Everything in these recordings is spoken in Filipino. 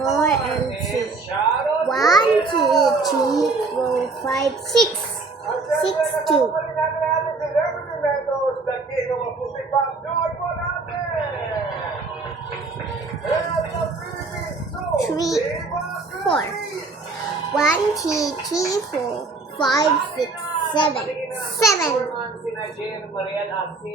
4 and 2. 1, 2, 3, 4, 5, 6. 6, 2. 3, 4. 1, 2, 3, 4, 5, 6, 7. 7.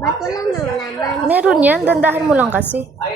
Ba't walang nalaman? Meron yan. Dandahan mo lang kasi. 5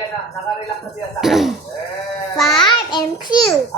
and 2.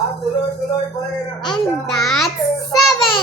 And that's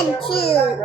7, 2.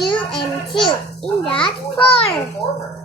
2 and 2. And that's 4.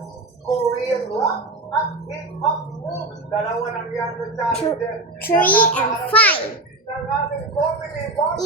Three and 5.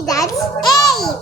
That's 8.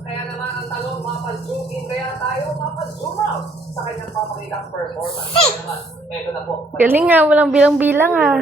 Kaya naman ang talong mapag-zoom in kaya tayo mapag-zoom out sa kanyang papakitang performance. Kaya naman, eto na po. Galing nga. Walang bilang-bilang ah.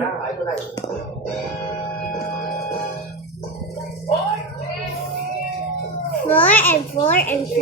Four and 4 and 4.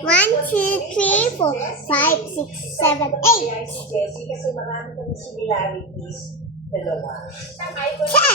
1, 2, 3, 4, 5, 6, 7, 8. Jessie, kasi marami kami similarities. Dalawa.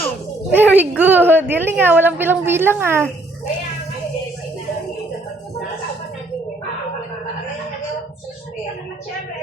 10. Very good. Galing nga. Walang bilang-bilang ah. Kaya nga, Jessie, na nasa pa natin yun. Siyempre,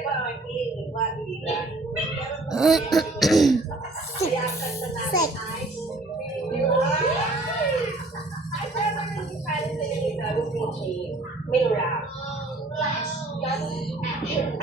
may rap. Action.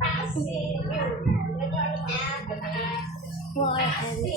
Passing you. 4 and 3.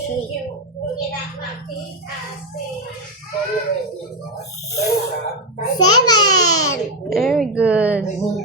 Seven. Very good. Yung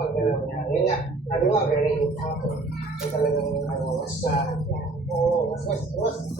paggalaw niya. Yun nga, sabi mo, very important. Yung talagang, mas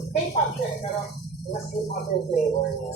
K-pop siya, pero mas K-pop yung flavor niya.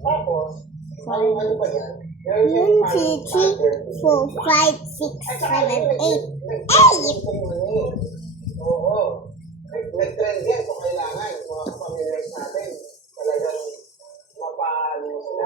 Tapos, ano pa yan? 1, 2, 3, 4, 5, 6, 7, 8. 8! Oo. Nag-trend yan kung kailangan. Mga kapamilyars natin, talagang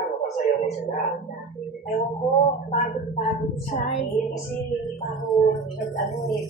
mapasaya mo sila. Ewan ko, pagod sa akin. Kasi hindi pa ako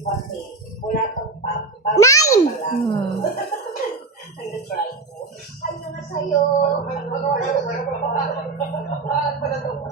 pati. Wala pang Nine! Nag-try ko. Ano na sa'yo?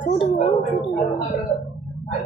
Kudo mo, kudo mo. 5!